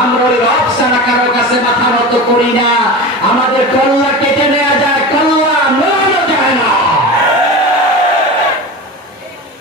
আমরা ওই রব ছাড়া কারো কাছে মাথা নত করি না। আমাদের কল্লা কেটে নেওয়া যায়, কল্লা মোড়ানো যায় না।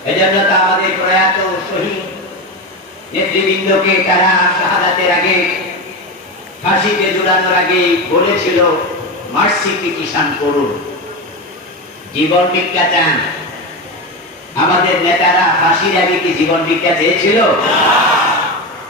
এজন্য তো আমাদের প্রয়াত শহীদ নেতৃবৃন্দকে তারা শাহাদাতের আগে, ফাঁসিতে ঝুলানোর আগে বলেছিল মার্সি পিটিশন করুন, জীবন ভিক্ষা চান। আমাদের নেতারা ফাঁসির আগে কি জীবন ভিক্ষা চেয়েছিল?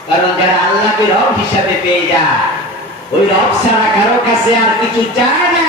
কারণ যারা আল্লাহকে রব হিসাবে পেয়ে যায়, ওই রব ছাড়া কারো কাছে আর কিছু চায় না,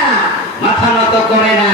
মাথা নত করে না।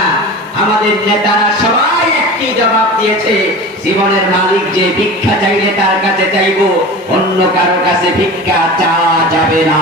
আমাদের নেতারা সবাই একটি জবাব দিয়েছে, জীবনের মালিক যে ভিক্ষা চাইলে তার কাছে চাইবো, অন্য কারো কাছে ভিক্ষা চাওয়া যাবে না।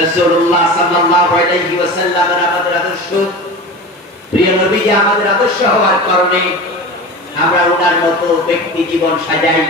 রাসূলুল্লাহ সাল্লাল্লাহু আলাইহি ওয়াসাল্লামের আমাদের আদর্শ, প্রিয় নবীজি আমাদের আদর্শ হওয়ার কারণে আমরা ওনার মতো ব্যক্তি জীবন সাজাই,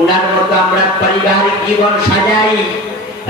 ওনার মতো আমরা পারিবারিক জীবন সাজাই।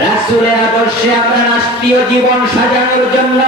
রাসূলের আদর্শে আমরা রাষ্ট্রীয় জীবন সাজানোর জন্য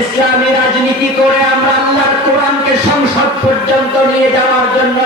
ইসলামী রাজনীতি করে আমরা আল্লাহর কোরআনকে সংসদ পর্যন্ত নিয়ে যাওয়ার জন্য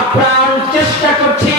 আপ্রাণ চেষ্টা করছি।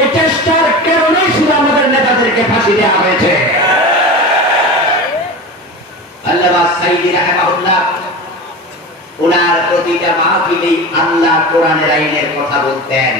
এই চেষ্টার কারণেই শুধু আমাদের নেতাদেরকে ফাঁসি দেওয়া হয়েছে। আল্লামা সাইয়্যিদ রাহিমাহুল্লাহ ওনার প্রতিটা মাহফিলেই আল্লাহ কোরআনের আইনের কথা বলতেন,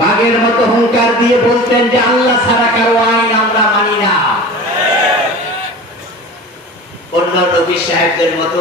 বাঘের মতো হুঙ্কার দিয়ে বলতেন যে আল্লাহ ছাড়া কারো আইন আমরা মানি না। অন্য নবী সাহেবদের মতো,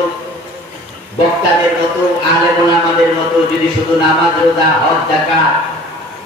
বক্তাদের মতো, আলেম ওলামাদের মতো যদি শুধু নামাজ, রোজা, হজ, যাকাত,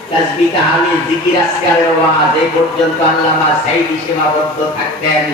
তাসবিহ, তাহলিল, জিকির, আজকারের ওয়াজ এই পর্যন্ত আল্লামা সাইয়্যিদ সীমাবদ্ধ থাকতেন,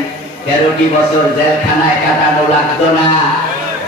13টি বছর জেলখানায় কাটানো লাগতো না।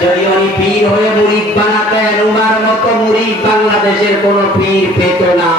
যদি উনি পীর হয়ে মুরিদ বানাতেন, উমার মতো মুরিদ বাংলাদেশের কোন পীর পেত না।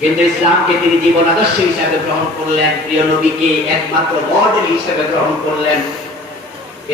কিন্তু ইসলামকে তিনি জীবন আদর্শ হিসাবে গ্রহণ করলেন, প্রিয় নবীকে একমাত্র মডেল হিসাবে গ্রহণ করলেন।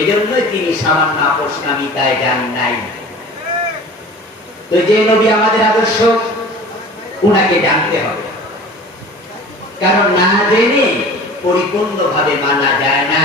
এজন্যই তিনি সামান্য আপোষ নামিতায় যান নাই। তো যে নবী আমাদের আদর্শ, উনাকে জানতে হবে, কারণ না জেনে পরিপূর্ণভাবে মানা যায় না।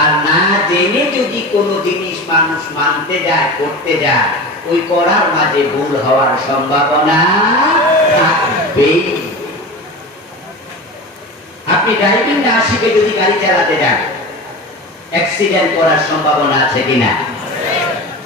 আর না জেনে যদি কোনো জিনিস মানুষ মানতে যায়, করতে যায়, ওই করার মাঝে ভুল হওয়ার সম্ভাবনা থাকবেই। আপনি ড্রাইভিং না শিখে যদি গাড়ি চালাতে যান, অ্যাক্সিডেন্ট করার সম্ভাবনা আছে কিনা?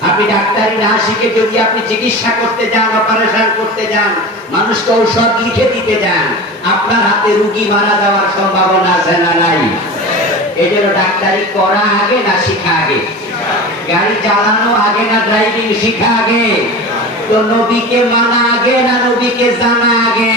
আপনি ডাক্তারি না শিখে যদি আপনি চিকিৎসা করতে যান, অপারেশন করতে যান, মানুষকে ঔষধ লিখে দিতে যান, আপনার হাতে রোগী মারা যাওয়ার সম্ভাবনা আছে না নাই? এজন্য ডাক্তারি করা আগে না শিখা আগে? গাড়ি চালানো আগে না ড্রাইভিং শিখা আগে? তো নবীকে মানা আগে না নবীকে জানা আগে?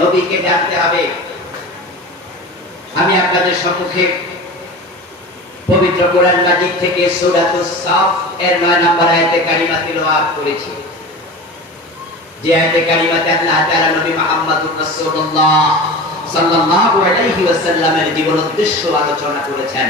নবীকে জানতে হবে। আমি আপনাদের সম্মুখে পবিত্র কোরআন মাজিদ থেকে সূরাতুস সাফ এর 9 নম্বর আয়াতে কারিমা তিলাওয়াত করেছি। যে আয়াতে কারিমাতে আল্লাহ তাআলা নবী মুহাম্মদুর রাসূলুল্লাহ সাল্লাল্লাহু আলাইহি ওয়াসাল্লামের জীবন উদ্দেশ্য আলোচনা করেছেন।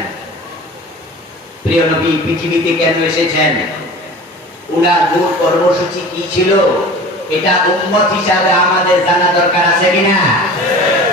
প্রিয় নবী পৃথিবীতে কেন এসেছেন, উনার মূল কর্মসূচি কি ছিল, এটা উম্মত হিসাবে আমাদের জানা দরকার আছে কিনা?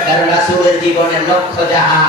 কারণ রাসূলের জীবনের লক্ষ্য যাহা,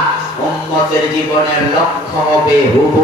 উম্মতের জীবনের লক্ষ্য হবে হুবহু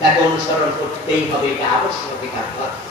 তাকে অনুসরণ করতেই হবে, এটা আবশ্যকতার কথা।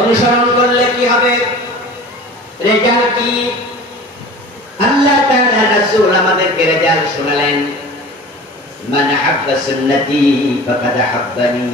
অনুসরণ করলে কি হবে, রেজাল্ট কি? আল্লাহ তাআলা রাসূল আমাদেরকে রেজাল্ট শোনালেন, মান আহাব্বা সুন্নতি ফাকাদ আহাব্বানি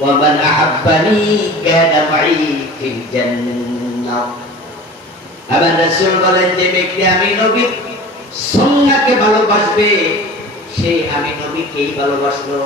ওয়া মান আহাব্বানি কানা মাই ফিল জান্নাহ। আবার রাসূল বলেন, যে ব্যক্তি আমি নবীর সুন্নাহকে ভালোবাসবে, সে আমি নবীকেই ভালোবাসলো।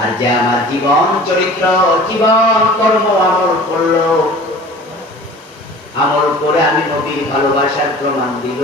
আর যে আমার জীবন চরিত্র, জীবন কর্ম আমল করলো, আমল করে আমি নবীর ভালোবাসার প্রমাণ দিল,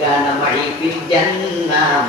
কানা মাই ফিল জান্নাহ,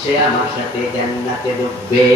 সে আমার সাথে জান্নাতে ঢুকবে।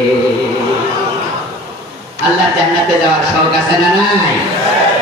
আল্লাহ জান্নাতে যাওয়ার শখ আছে না নাই?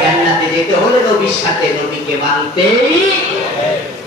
জান্নাতে যেতে হলে নবীর সাথে নবীকে মানতেই।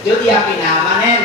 যদি আপনি না মানেন,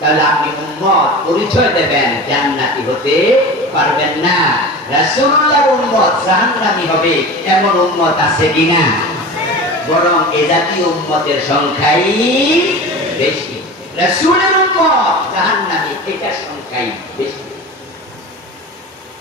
তাহলে আপনি উম্মত পরিচয় দেবেন, জান্নাতি হতে পারবেন না। রাসূলুল্লাহর উম্মত জাহান্নামী হবে এমন উম্মত আছে কিনা? বরং এ জাতীয় উম্মতের সংখ্যাই বেশি। রাসূলের উম্মত জাহান্নামী, এটা সংখ্যাই বেশি।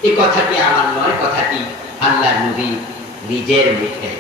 এই কথাটি আমার নয়, কথাটি আল্লাহর নবী নিজের মুখে।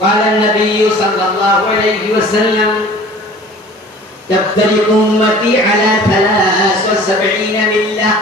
قال النبي صلى الله عليه وسلم تفترق أمتي على 73 ملة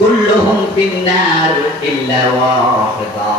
كلهم في النار إلا واحدا।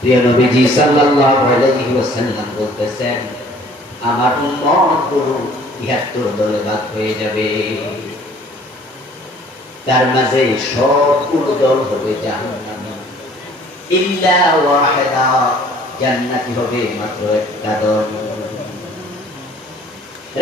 প্রিয় নবীজি সাল্লাল্লাহু আলাইহি ওয়াসাল্লাম বলতেছেন, আমার উম্মতগুলো ৭৩ দলে ভাগ হয়ে যাবে, তার মাঝে সবগুলো দল হবে জাহান্নামী, ইল্লা ওয়াহিদা, জান্নাতি হবে মাত্র একটা দল।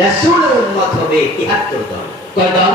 রাসূলের উম্মত হবে ৭৩ দল। কয় দল?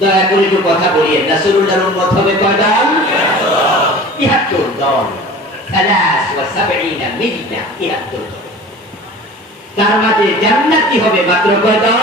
দয়া করে একটু কথা বলিয়েন, রাসূলুল্লাহর উম্মত হবে কয় দল? ৭৩ দল। 73 মিল্লা, ৭৩ দল। তার মাঝে জান্নাতি হবে মাত্র কয় দল?